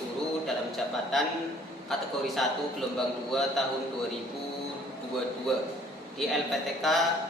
guru dalam jabatan kategori 1 gelombang 2 tahun 2022 di LPTK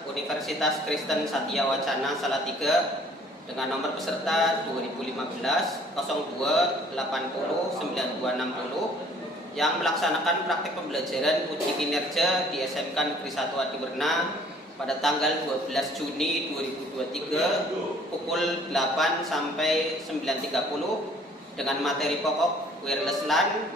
Universitas Kristen Satya Wacana Salatiga dengan nomor peserta 2015 02 80 9260 yang melaksanakan praktek pembelajaran uji kinerja di SMK Negeri 1 Adiwerna pada tanggal 12 Juni 2023 pukul 8 sampai 9.30 dengan materi pokok wireless LAN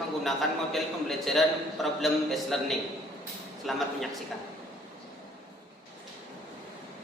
menggunakan model pembelajaran problem based learning. Selamat menyaksikan.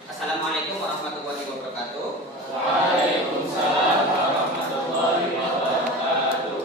Assalamualaikum warahmatullahi wabarakatuh. Waalaikumsalam warahmatullahi wabarakatuh.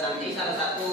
Nanti salah satu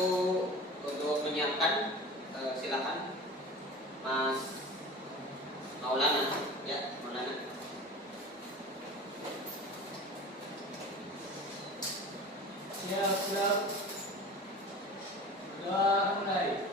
untuk menyiapkan silakan Mas Maulana, ya Maulana. Siap. Sudah mulai.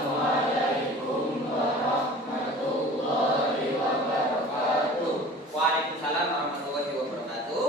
Assalamualaikum warahmatullahi wabarakatuh. Waalaikumsalam warahmatullahi wabarakatuh.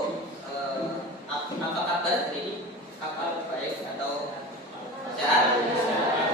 Apa kabar hari ini? Kabar baik atau sehat?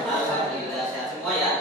Alhamdulillah sehat semua ya.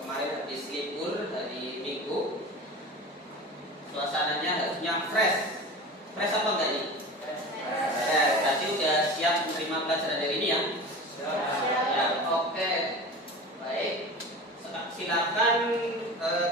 Kemarin habis libur hari Minggu, suasananya harusnya fresh apa enggak nih? Berarti udah siap menerima pelajaran dari ini ya? Ya, oke. Baik. Silakan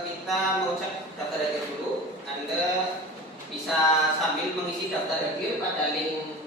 kita mau cek daftar hadir dulu. Anda bisa sambil mengisi daftar hadir pada link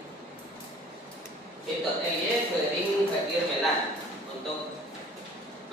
bit.ly/hadir melan untuk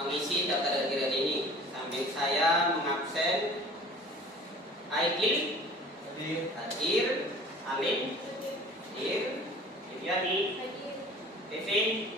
mengisi daftar hadir hari ini. Sambil saya mengabsen Aidil, hadir, Alim, hadir, Viviani, Devin,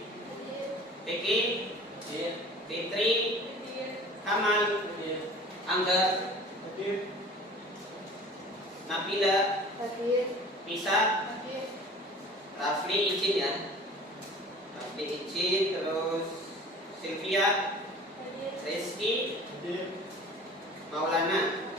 Vicky, Fitri, Kamal, Angga, Nabila, Nisa, Rafli izin ya. Rafli izin, terus Sylvia, Rizky, Maulana.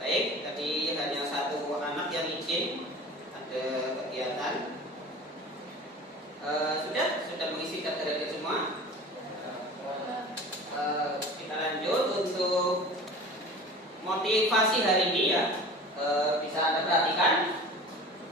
Baik, tadi hanya satu anak yang izin ada kegiatan. Sudah mengisi daftar hadir semua. Kita lanjut untuk motivasi hari ini ya. Bisa Anda perhatikan.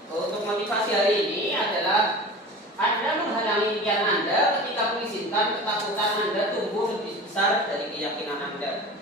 Untuk motivasi hari ini adalah Anda menghalangi pikiran Anda ketika mengizinkan ketakutan Anda tumbuh lebih besar dari keyakinan Anda.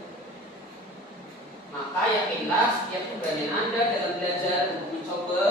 Maka yakinlah setiap keberanian Anda dalam belajar untuk mencoba,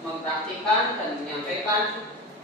mempraktikkan dan menyampaikan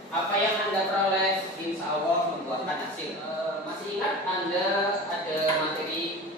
apa yang Anda peroleh, insya Allah membuahkan hasil. Masih ingat Anda ada materi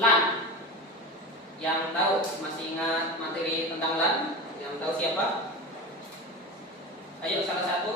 LAN? Yang tahu masih ingat materi tentang LAN? Yang tahu siapa? Ayo salah satu.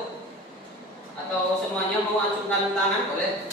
Atau semuanya mau acungkan tangan boleh?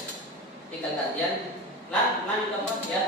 Tiga gantian. LAN itu apa? Ya.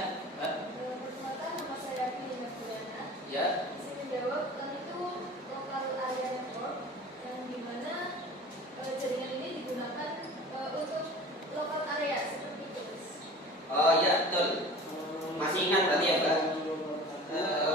Ya. Bisa menjawab itu lokal area network yang dimana jaringan ini digunakan untuk lokal area seperti itu. Oh ya betul. Masih ingat berarti ya Mbak?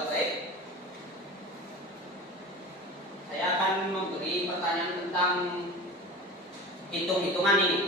Baik. Saya akan memberi pertanyaan tentang hitung-hitungan ini.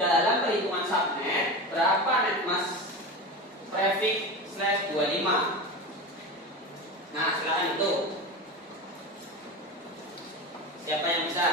Dalam perhitungan subnet berapa netmas prefix /25? Nah, silakan itu. Siapa yang bisa?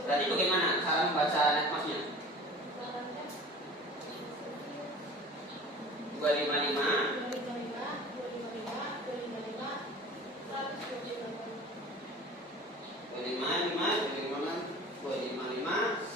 Berarti bagaimana cara membaca netmasnya? 255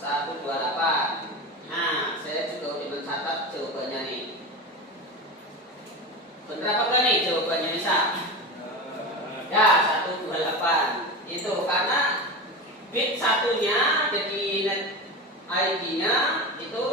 128. Nah, saya juga udah mencatat jawabannya nih. Benar apa enggak nih jawabannya Nisa? Ya, 128. Itu karena bit satunya jadi net ID-nya itu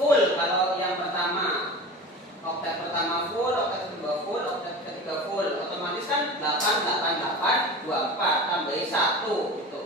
full kalau yang pertama. Oktet pertama full, oktet kedua full, oktet ketiga full. Otomatis kan 88824 tambahin 1 gitu.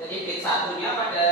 Jadi bit satunya pada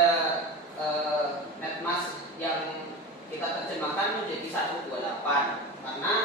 netmask yang kita terjemahkan menjadi 128 karena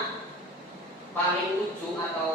paling ujung atau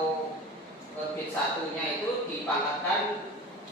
bit satunya itu dipangkatkan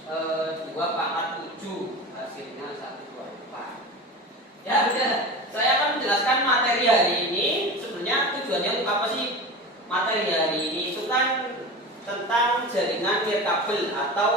2 pangkat 7, hasilnya 124. Ya udah, saya akan menjelaskan materi hari ini. Sebenarnya tujuannya untuk apa sih? Materi hari ini itu kan tentang jaringan nirkabel atau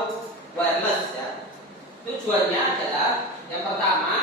wireless ya. Tujuannya adalah yang pertama,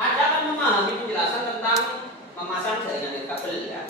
Anda akan memahami penjelasan tentang memasang jaringan nirkabel ya,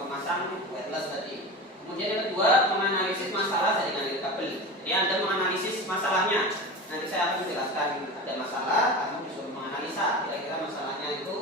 memasang wireless tadi. Kemudian yang kedua, menganalisis masalah jaringan nirkabel. Jadi Anda menganalisis masalahnya. Nanti saya akan menjelaskan ada masalah, kamu disuruh menganalisa kira-kira masalahnya itu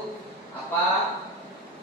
apa.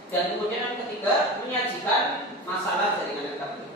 Dan kemudian yang ketiga, menyajikan masalah jaringan nirkabel.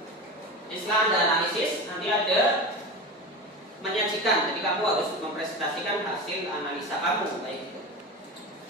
Jadi setelah Anda analisis, nanti ada menyajikan, jadi kamu harus mempresentasikan hasil analisa kamu baik itu.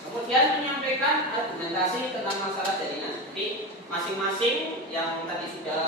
Kemudian menyampaikan argumentasi tentang masalah jaringan. Jadi masing-masing yang tadi sudah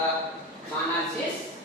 menganalisis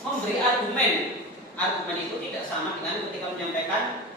memberi argumen. Argumen itu tidak sama dengan ketika menyampaikan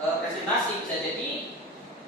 presentasi. Bisa jadi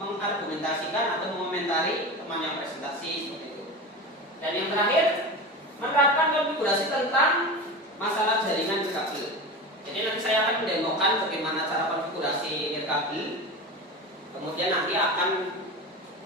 mengargumentasikan atau mengomentari teman yang presentasi seperti itu. Dan yang terakhir, menerapkan konfigurasi tentang masalah jaringan nirkabel. Jadi nanti saya akan mendemokan bagaimana cara konfigurasi nirkabel. Kemudian nanti akan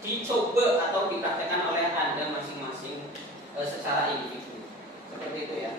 dicoba atau dipraktekkan oleh Anda masing-masing secara individu. Seperti itu ya.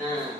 Nah,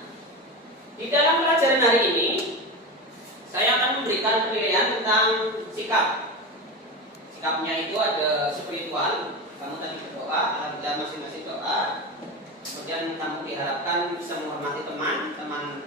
di dalam pelajaran hari ini saya akan memberikan penilaian tentang sikap. Sikapnya itu ada spiritual. Kamu tadi berdoa, alhamdulillah masing-masing doa. Kemudian kamu diharapkan bisa menghormati teman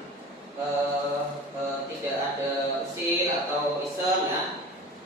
tidak ada usil atau iseng ya,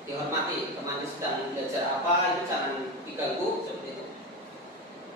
dihormati. Temannya sedang belajar apa itu jangan diganggu seperti itu.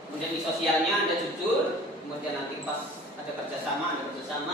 Kemudian di sosialnya Anda jujur. Kemudian nanti pas ada kerjasama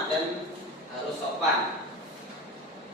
dan harus sopan.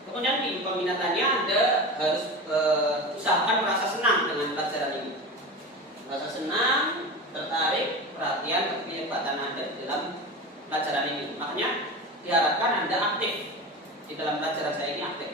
Kemudian di peminatannya Anda harus usahakan merasa senang dengan pelajaran ini. Merasa senang, tertarik, perhatian, keterlibatan Anda di dalam pelajaran ini. Makanya diharapkan Anda aktif di dalam pelajaran saya ini aktif.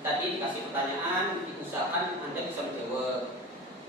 Tadi dikasih pertanyaan, diusahakan Anda bisa menjawab.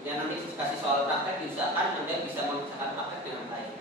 Ya nanti dikasih soal praktek, diusahakan Anda bisa mengerjakan praktek dengan baik.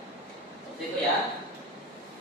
Seperti itu ya.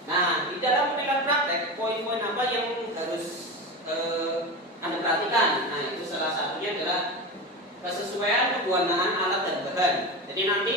Nah, di dalam penilaian praktek, poin-poin apa yang harus Anda perhatikan? Nah, itu salah satunya adalah kesesuaian kegunaan alat dan bahan. Jadi nanti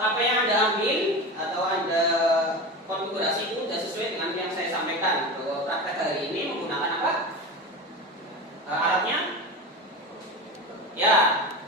apa yang Anda ambil atau Anda konfigurasi itu sudah sesuai dengan yang saya sampaikan. Bahwa praktek hari ini menggunakan apa? Alatnya? Ya,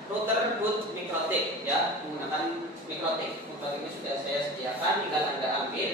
router boot mikrotik ya, menggunakan mikrotik. Mikrotiknya sudah saya sediakan, tinggal Anda ambil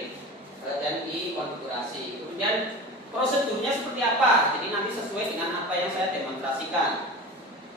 dan dikonfigurasi. Kemudian prosedurnya seperti apa? Jadi nanti sesuai dengan apa yang saya demonstrasikan.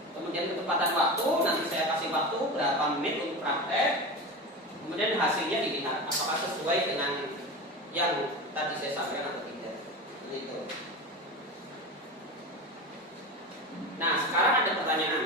Kemudian ketepatan waktu, nanti saya kasih waktu berapa menit untuk praktek. Kemudian hasilnya dilihat apakah sesuai dengan yang tadi saya sampaikan atau tidak. Gitu. Nah, sekarang ada pertanyaan.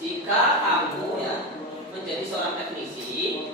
Jika kamu ya menjadi seorang teknisi,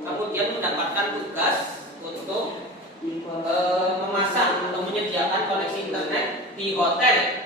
kemudian mendapatkan tugas untuk memasang atau menyediakan koneksi internet di hotel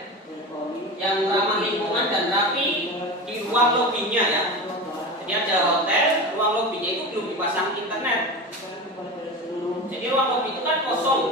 yang ramah lingkungan dan rapi di ruang lobinya ya. Jadi ada hotel, ruang lobinya itu belum dipasang internet. Jadi ruang lobi itu kan kosong,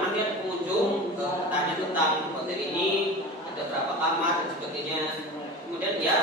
nanti ada pengunjung bertanya tentang hotel ini, ada berapa kamar dan sebagainya. Kemudian dia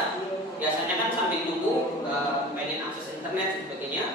biasanya kan sambil nunggu mainin akses internet dan sebagainya,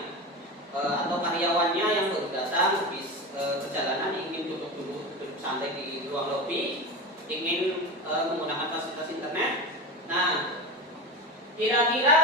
atau karyawannya yang baru datang habis perjalanan ingin duduk santai di ruang lobi, ingin menggunakan fasilitas internet. Nah, kira-kira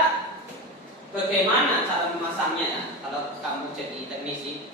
bagaimana cara memasangnya ya? Kalau kamu jadi teknisi,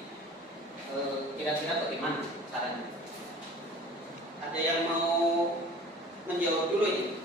kira-kira bagaimana caranya? Ada yang mau menjawab dulu ini.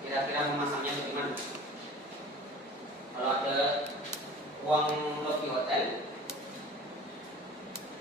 Kira-kira memasangnya bagaimana? Kalau ada ruang lobby hotel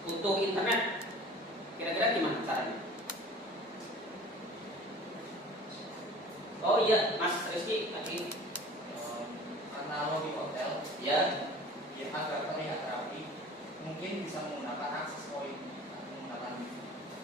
butuh internet, kira-kira gimana caranya? Oh iya, Mas Rizky tadi. Karena lobby hotel Ya, agar terlihat rapi, mungkin bisa menggunakan akses point atau menggunakan wifi.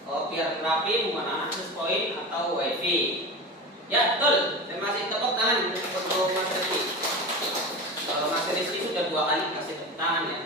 oh biar rapi menggunakan akses point atau wifi. Ya betul. Terima kasih, tepuk tangan untuk Mas Rizky. Kalau Mas Rizky sudah 2 kali kasih tepuk tangan ya,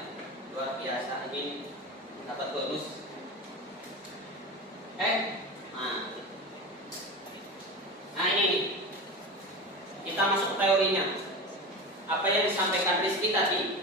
luar biasa. Ini dapat bonus. Nah ini nih. Kita masuk ke teorinya. Apa yang disampaikan Rizky tadi,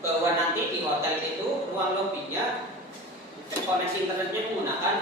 bahwa nanti di hotel itu ruang lobbynya koneksi internetnya menggunakan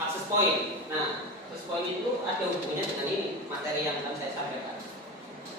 akses point. Nah, akses point itu ada hubungannya dengan ini, materi yang akan saya sampaikan.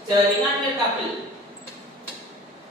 Jaringan nirkabel.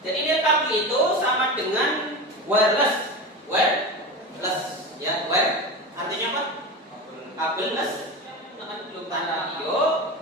Jadi nirkabel itu sama dengan wireless. Wireless, ya, wire. Artinya apa? Kabelless. Menggunakan gelombang radio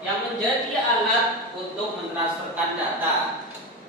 yang menjadi alat untuk mentransferkan data.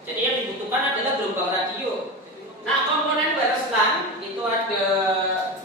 Jadi yang dibutuhkan adalah gelombang radio. Nah, komponen wireless LAN itu ada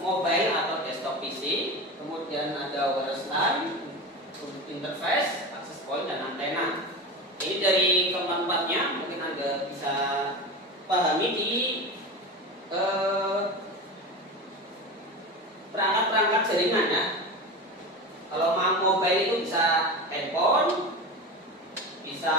mobile atau desktop PC, kemudian ada wireless LAN, interface, access point, dan antena. Ini dari keempat-empatnya mungkin Anda bisa pahami di perangkat-perangkat jaringan ya. Kalau mobile itu bisa handphone, bisa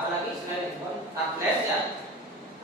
apa lagi selain handphone, tablet ya,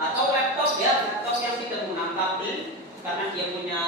atau laptop ya, laptop yang tidak menggunakan kabel karena dia punya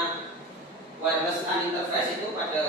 wireless LAN interface itu pada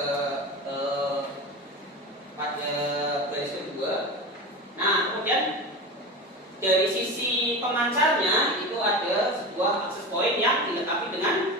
baris kedua. Nah, kemudian dari sisi pemancarnya itu ada sebuah akses point yang dilengkapi dengan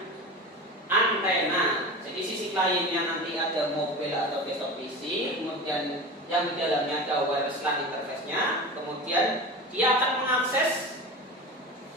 antena. Jadi sisi kliennya nanti ada mobile atau desktop PC, kemudian yang di dalamnya ada wireless LAN interface-nya, kemudian dia akan mengakses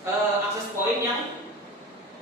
akses point yang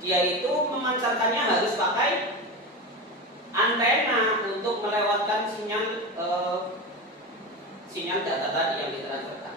dia itu memancarkannya harus pakai antena untuk melewatkan sinyal data tadi yang ditransferkan.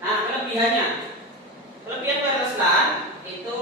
Nah, kelebihan wireless LAN itu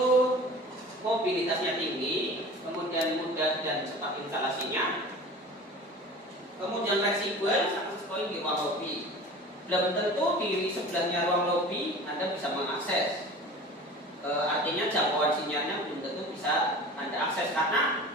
mobilitasnya tinggi, kemudian mudah dan cepat instalasinya, kemudian fleksibel, akses point di ruang lobby. Belum tentu di sebelahnya ruang lobby Anda bisa mengakses. Artinya jangkauan sinyalnya belum tentu bisa Anda akses karena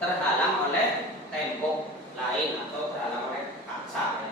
terhalang oleh tembok lain atau terhalang oleh kaca.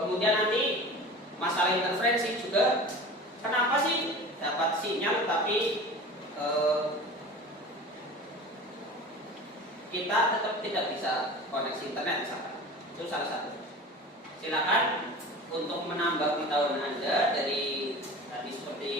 Kemudian nanti masalah interferensi juga. Kenapa sih dapat sinyal tapi kita tetap tidak bisa koneksi internet misalkan? Itu salah satu. Silakan untuk menambah pengetahuan Anda dari tadi seperti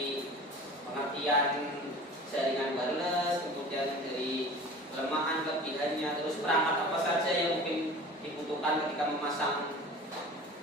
pengertian jaringan wireless, kemudian dari kelemahan, kelebihannya, terus perangkat apa saja yang mungkin dibutuhkan ketika memasang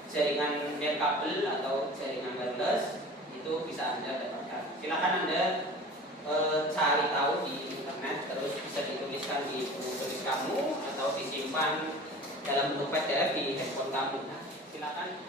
jaringan nirkabel atau jaringan wireless, itu bisa Anda dapatkan. Silakan Anda cari tahu di internet, terus bisa dituliskan di buku tulis kamu atau disimpan dalam bentuk PDF di handphone kamu. Nah, silakan.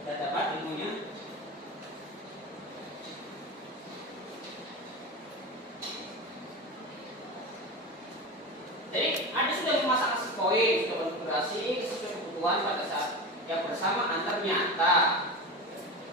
Sudah dapat ilmunya? Jadi Anda sudah memasang akses point, sudah konfigurasi sesuai kebutuhan pada saat yang bersamaan. Ternyata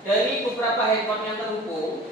dari beberapa handphone yang terhubung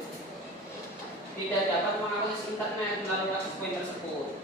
tidak dapat mengakses internet melalui akses point tersebut.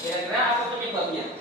Kira-kira apa penyebabnya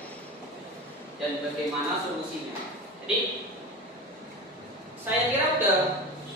dan bagaimana solusinya? Jadi saya kira udah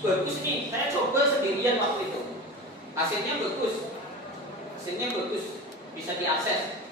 bagus nih. Saya coba sendirian waktu itu. Hasilnya bagus, bisa diakses.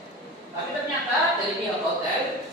Tapi ternyata dari pihak hotel,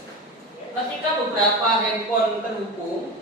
ketika beberapa handphone terhubung,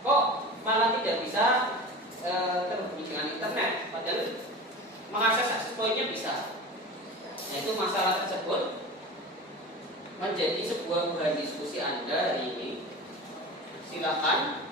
kok malah tidak bisa terhubung dengan internet, padahal mengakses akses poinnya bisa. Nah, itu masalah tersebut menjadi sebuah bahan diskusi Anda hari ini. Silakan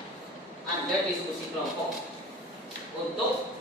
Anda diskusi kelompok untuk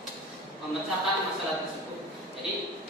memecahkan masalah tersebut. Jadi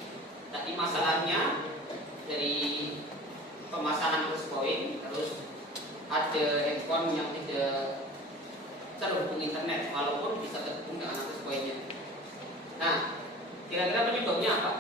tadi masalahnya dari pemasangan akses point, terus ada handphone yang tidak terhubung internet walaupun bisa terhubung dengan akses pointnya. Nah, kira-kira penyebabnya apa?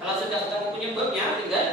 Kalau sudah ketemu penyebabnya, tinggal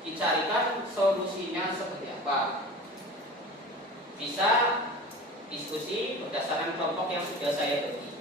dicarikan solusinya seperti apa. Bisa diskusi berdasarkan kelompok yang sudah saya bagi.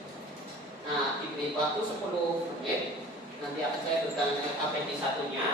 Nah, diberi waktu 10 menit. Nanti akan saya berikan APD satunya.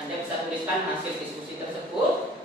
Anda bisa tuliskan hasil diskusi tersebut.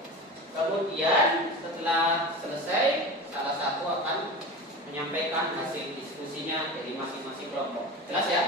Kemudian setelah selesai, salah satu akan menyampaikan hasil diskusinya dari masing-masing kelompok. Jelas ya?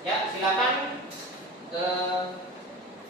Ya, silakan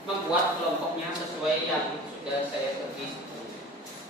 membuat kelompoknya sesuai yang sudah saya bagi.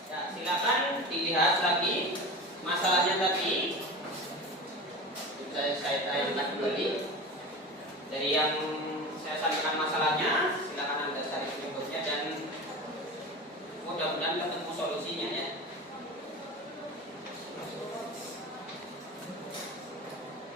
Ya, silakan dilihat lagi masalahnya tadi. Saya tayangkan kembali dari yang saya sampaikan masalahnya. Silakan Anda cari penyebabnya dan mudah-mudahan ketemu solusinya ya.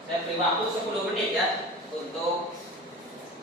Saya beri waktu 10 menit ya untuk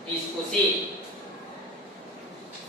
diskusi.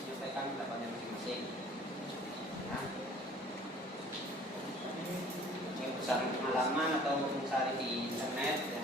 Menyampaikan pendapatnya masing-masing. Nah, ini pesan pengalaman atau mencari di internet ya.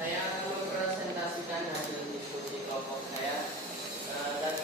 Saya akan mempresentasikan hasil diskusi kelompok saya.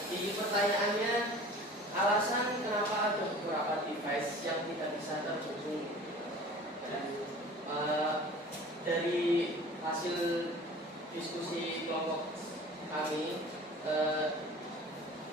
Di pertanyaannya, alasan kenapa ada beberapa device yang tidak bisa terhubung. Dan dari hasil diskusi kelompok kami,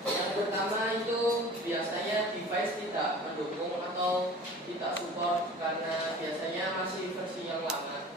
yang pertama itu biasanya device tidak mendukung atau tidak support karena biasanya masih versi yang lama.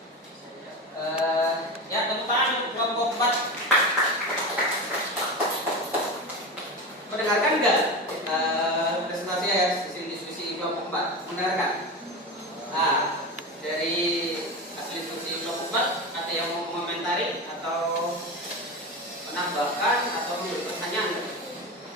Ya, tepuk tangan untuk kelompok 4. Mendengarkan enggak presentasi hasil diskusi kelompok 4? Mendengarkan? Nah, dari hasil diskusi kelompok 4 ada yang mau mengomentari atau menambahkan atau memberi pertanyaan?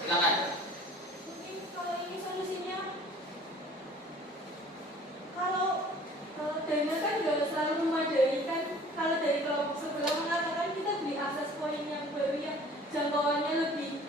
Silakan. Mungkin kalau ini solusinya, kalau dana kan nggak selalu memadai kan. Kalau dari kelompok sebelah mengatakan kita beli akses poin yang baru yang jangkauannya lebih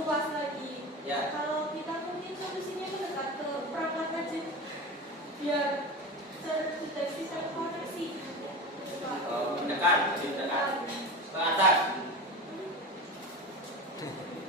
luas lagi. Ya. Kalau kita mungkin solusinya mendekat ke perangkat aja biar terdeteksi terkoneksi. Mendekat, lebih mendekat ke atas.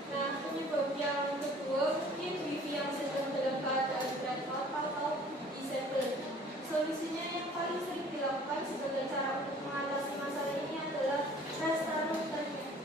Nah, penyebab yang kedua mungkin wifi yang sedang dalam keadaan blackout atau disable. Solusinya yang paling sering dilakukan sebagai cara untuk mengatasi masalah ini adalah restart routernya.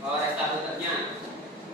Oh, restart routernya.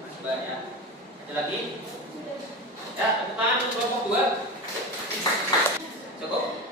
Mas ya. Ada lagi? Sudah. Ya, tepuk tangan untuk kelompok 2. Cukup?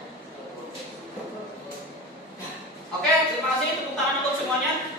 Oke, terima kasih. Tepuk tangan untuk semuanya.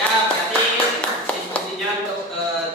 Ya, berarti diskusinya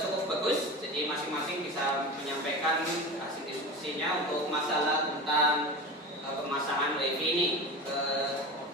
cukup bagus. Jadi masing-masing bisa menyampaikan hasil diskusinya untuk masalah tentang pemasangan WiFi ini.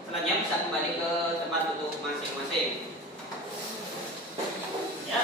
Selanjutnya bisa kembali ke tempat duduk masing-masing. Ya.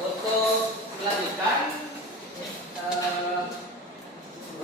Untuk melanjutkan,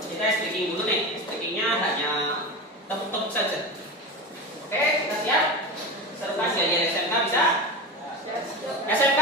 kita speaking dulu nih. Speakingnya hanya tepuk-tepuk saja. Oke, kita siap? Serukan dari SMK bisa? SMK?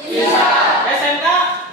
Bisa. SMK?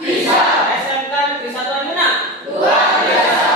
Bisa. SMK Negeri 1 Anuna? Luar biasa.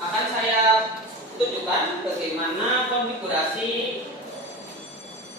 Akan saya tunjukkan bagaimana konfigurasi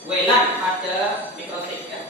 WLAN pada microchip ya.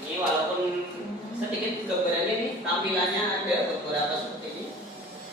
Ini walaupun sedikit gambarannya nih, tampilannya ada beberapa seperti ini.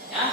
Ya.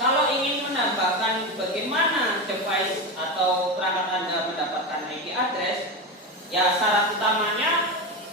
Kalau ingin menambahkan bagaimana device atau perangkat Anda mendapatkan IP address, ya syarat utamanya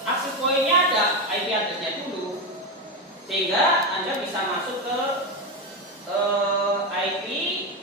akses poinnya ada IP addressnya dulu, sehingga Anda bisa masuk ke IP,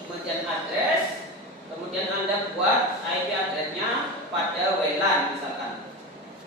kemudian address, kemudian Anda buat IP addressnya pada WLAN misalkan.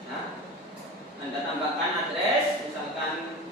Nah, Anda tambahkan address misalkan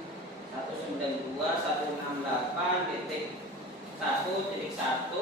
192.168.1.1,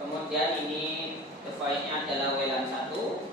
kemudian ini device-nya adalah WLAN 1.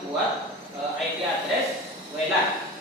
membuat IP address WLAN.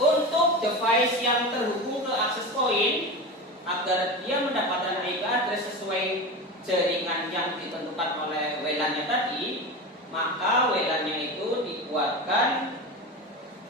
Untuk device yang terhubung ke access point, agar dia mendapatkan IP address sesuai jaringan yang ditentukan oleh WLAN-nya tadi, maka WLAN-nya itu dibuatkan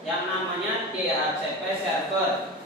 yang namanya DHCP server.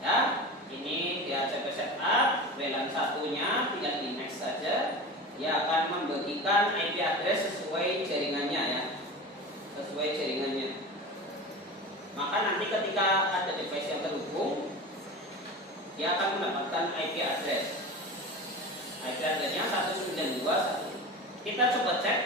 Ya, ini DHCP setup, WLAN satunya tinggal di next saja. Dia akan membagikan IP address sesuai jaringannya ya, sesuai jaringannya. Maka nanti ketika ada device yang terhubung, dia akan mendapatkan IP address. IP addressnya 192.1. Kita coba cek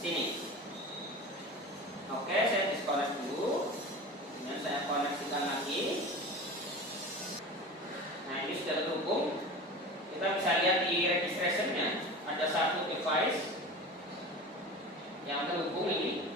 sini. Oke, saya disconnect dulu. Kemudian saya koneksikan lagi. Nah, ini sudah terhubung. Kita bisa lihat di registrationnya ada satu device yang terhubung ini.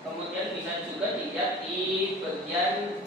Kemudian bisa juga dilihat di bagian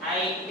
IP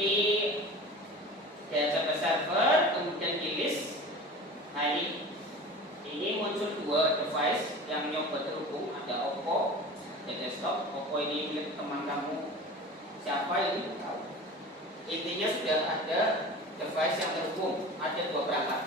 DHCP server, kemudian di list. Nah, ini muncul dua device yang nyoba terhubung, ada Oppo dan desktop. Oppo ini milik teman kamu, siapa ini? Tahu. Intinya sudah ada device yang terhubung, ada dua perangkat.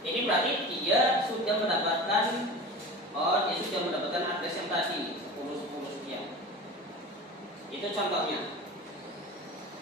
Ini berarti dia sudah mendapatkan address yang tadi 10 sekian. Itu contohnya.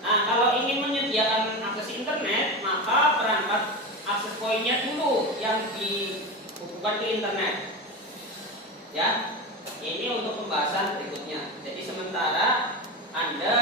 Nah, kalau ingin menyediakan akses internet, maka perangkat akses point-nya dulu yang dihubungkan ke internet. Ya, ini untuk pembahasan berikutnya. Jadi sementara Anda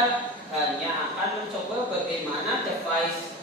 hanya akan mencoba bagaimana device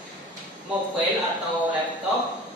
mobile atau laptop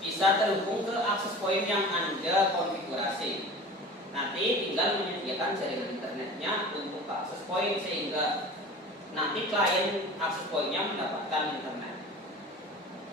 bisa terhubung ke akses point yang Anda konfigurasi. Nanti tinggal menyediakan jaringan internetnya untuk akses point sehingga nanti klien akses point-nya mendapatkan internet.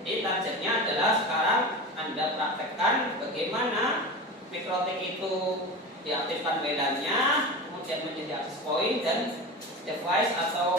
Jadi targetnya adalah sekarang Anda praktekkan bagaimana mikrotik itu diaktifkan WLAN-nya, kemudian menjadi akses point dan device atau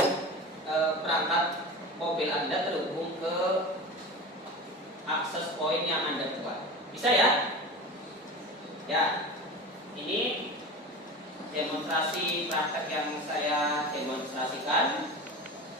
perangkat mobil Anda terhubung ke akses point yang Anda buat. Bisa ya? Ya. Ini demonstrasi praktek yang saya demonstrasikan.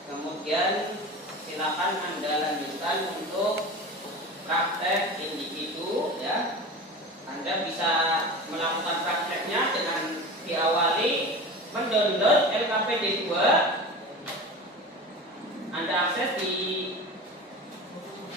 Kemudian silakan Anda lanjutkan untuk praktek individu ya. Anda bisa melakukan prakteknya dengan diawali mendownload LKPD2. Anda akses di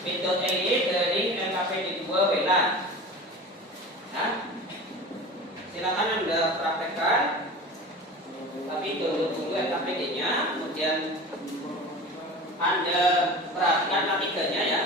bit.ly dari LKPD2 WLAN. Ya. Silakan Anda praktekkan. Tapi download dulu LKPD-nya, kemudian Anda perhatikan K3-nya ya.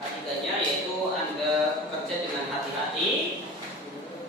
K3-nya yaitu Anda bekerja dengan hati-hati,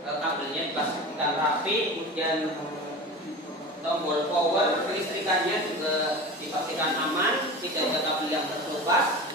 kabelnya dipasangkan rapi, kemudian tombol power kelistrikannya juga dipastikan aman, tidak ada kabel yang terkelupas.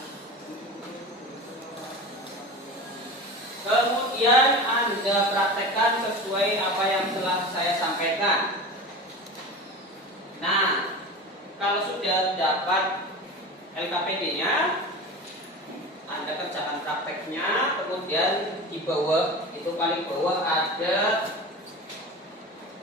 Kemudian Anda praktekkan sesuai apa yang telah saya sampaikan. Nah, kalau sudah dapat LKPD-nya, Anda kerjakan prakteknya, kemudian di bawah, itu paling bawah ada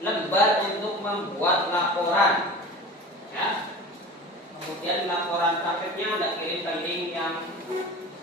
lembar untuk membuat laporan. Ya. Kemudian laporan prakteknya Anda kirim ke link yang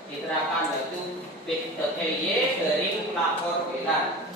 diterapkan, yaitu bit.ly dari lapor WLAN.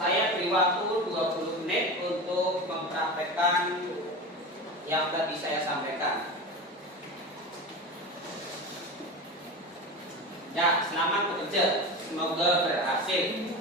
Saya beri waktu 20 menit untuk mempraktekkan yang tadi saya sampaikan. Ya, selamat bekerja. Semoga berhasil.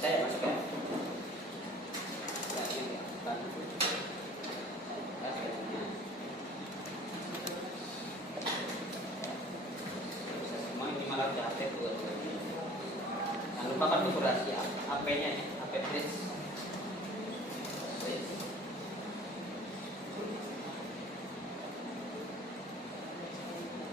Saya masukkan.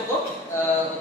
cukup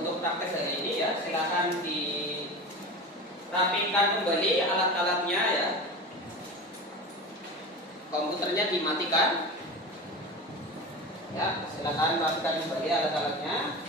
untuk praktek hari ini ya. Silakan dirapikan kembali alat-alatnya ya. Komputernya dimatikan. Ya, silakan rapikan kembali alat-alatnya.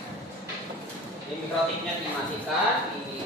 Ini mikrotipnya dimatikan, ini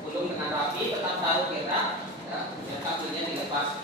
gulung dengan rapi, tetap taruh gerak, ya, dan kabelnya dilepas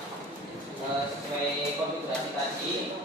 sesuai konfigurasi tadi.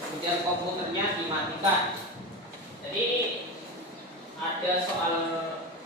Kemudian komputernya dimatikan. Jadi ada soal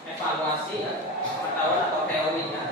evaluasi ya, pengetahuan atau teorinya.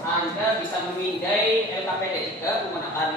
Anda bisa memindai LKPD 3 menggunakan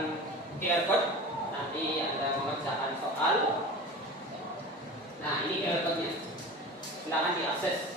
QR code. Nanti Anda mengerjakan soal. Nah, ini QR code-nya. Silakan diakses.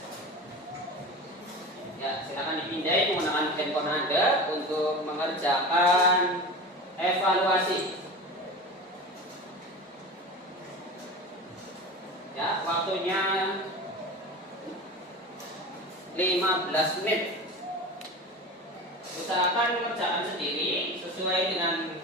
Ya, silakan dipindai menggunakan handphone Anda untuk mengerjakan evaluasi. Ya, waktunya 15 menit. Usahakan mengerjakan sendiri sesuai dengan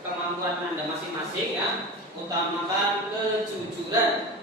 kemampuan Anda masing-masing ya. Utamakan kejujuran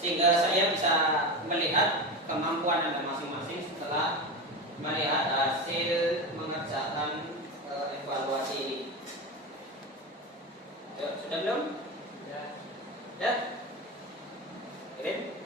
sehingga saya bisa melihat kemampuan Anda masing-masing setelah melihat hasil mengerjakan evaluasi ini. Sudah belum? Ya. Kirim.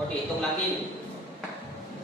Mau dihitung lagi nih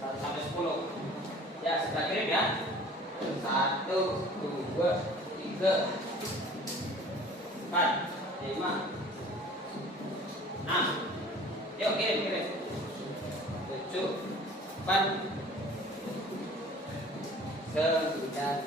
1 sampai 10. Ya, sebelah kirim ya. 1, 2, 3, 4, 5, 6. Yuk kirim. 7, 8, 9, 10.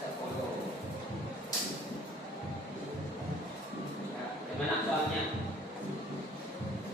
Nah, gimana soalnya?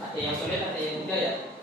Ada yang sulit, ada yang mudah ya.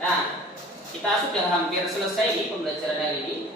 Nah, kita sudah hampir selesai nih pembelajaran hari ini.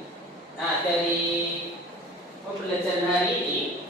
Nah, dari pembelajaran hari ini,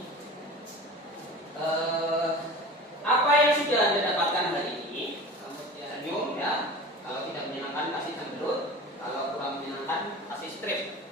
apa yang sudah Anda dapatkan hari ini? Kamu senyum ya. Kalau tidak menyenangkan kasih cemberut. Kalau kurang menyenangkan kasih strip.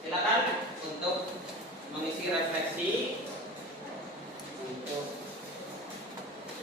Silakan untuk mengisi refleksi untuk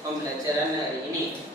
pembelajaran hari ini.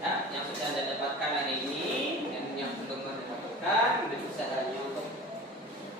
Ya, yang sudah Anda dapatkan hari ini dan yang belum Anda dapatkan, usahanya untuk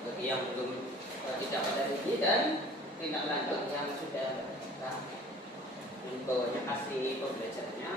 bagi yang belum didapat hari ini dan tindak lanjut yang sudah kita membawanya kasih pembelajarannya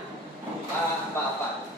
apa-apa.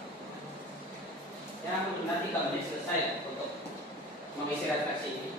Ya, nanti 3 menit selesai untuk mengisi refleksi ini.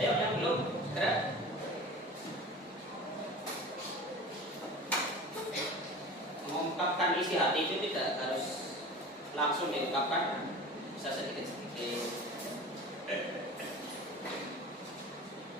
Ayo yang belum, segera. Mengungkapkan isi hati itu tidak harus langsung diungkapkan, bisa sedikit-sedikit.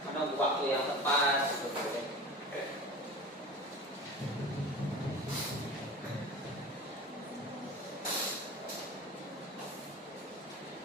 Karena waktu yang tepat.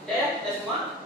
Ya, semua.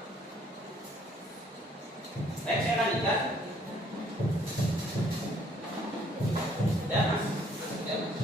Baik, saya lanjutkan. Ya, Mas. Ya, Mas.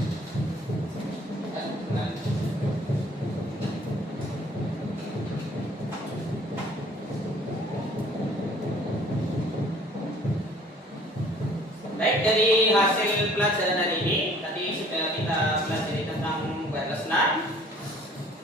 Baik, dari hasil pelajaran hari ini, tadi sudah kita pelajari tentang wireless LAN,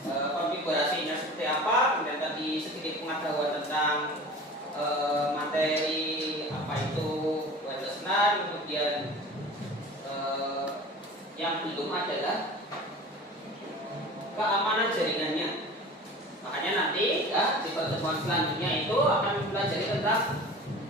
konfigurasinya seperti apa, kemudian tadi sedikit pengetahuan tentang materi apa itu wireless LAN, kemudian yang belum adalah keamanan jaringannya. Makanya nanti ya di pertemuan selanjutnya itu akan mempelajari tentang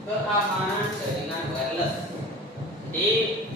keamanan jaringan wireless. Jadi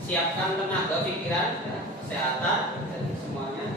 siapkan tenaga pikiran, ya, kesehatan dan semuanya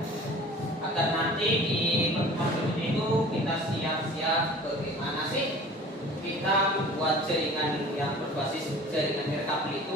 agar nanti di pertemuan berikutnya itu kita siap-siap bagaimana sih kita membuat jaringan yang berbasis jaringan nirkabel itu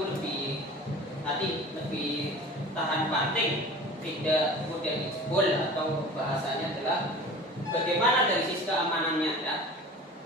lebih tahan banting, tidak mudah dijebol, atau bahasanya adalah bagaimana dari sisi keamanannya ya.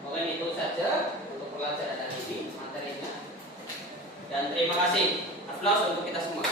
Mungkin itu saja untuk pelajaran hari ini materinya. Dan terima kasih. Aplaus untuk kita semua.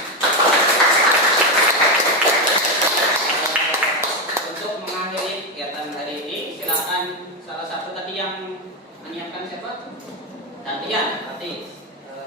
Untuk mengakhiri kegiatan hari ini, silakan salah satu tadi yang menyiapkan siapa? Gantian, nanti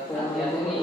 gantian ini.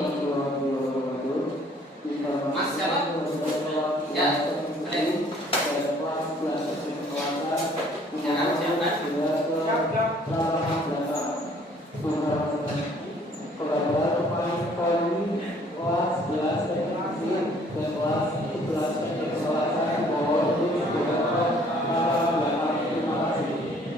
Mas siapa? Ya, boleh. Ya, silakan.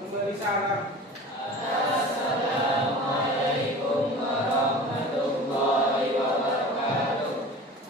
Memberi salam.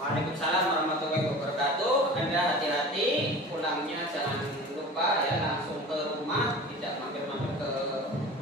Waalaikumsalam warahmatullahi wabarakatuh. Anda hati-hati pulangnya, jangan lupa ya langsung ke rumah, tidak mampir-mampir ke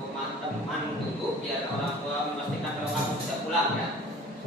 rumah teman dulu biar orang tua memastikan kalau kamu sudah pulang ya.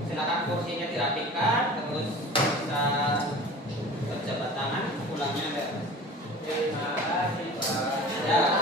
Silakan kursinya dirapikan, terus bisa berjabat tangan pulangnya. Terima kasih Pak. Ya.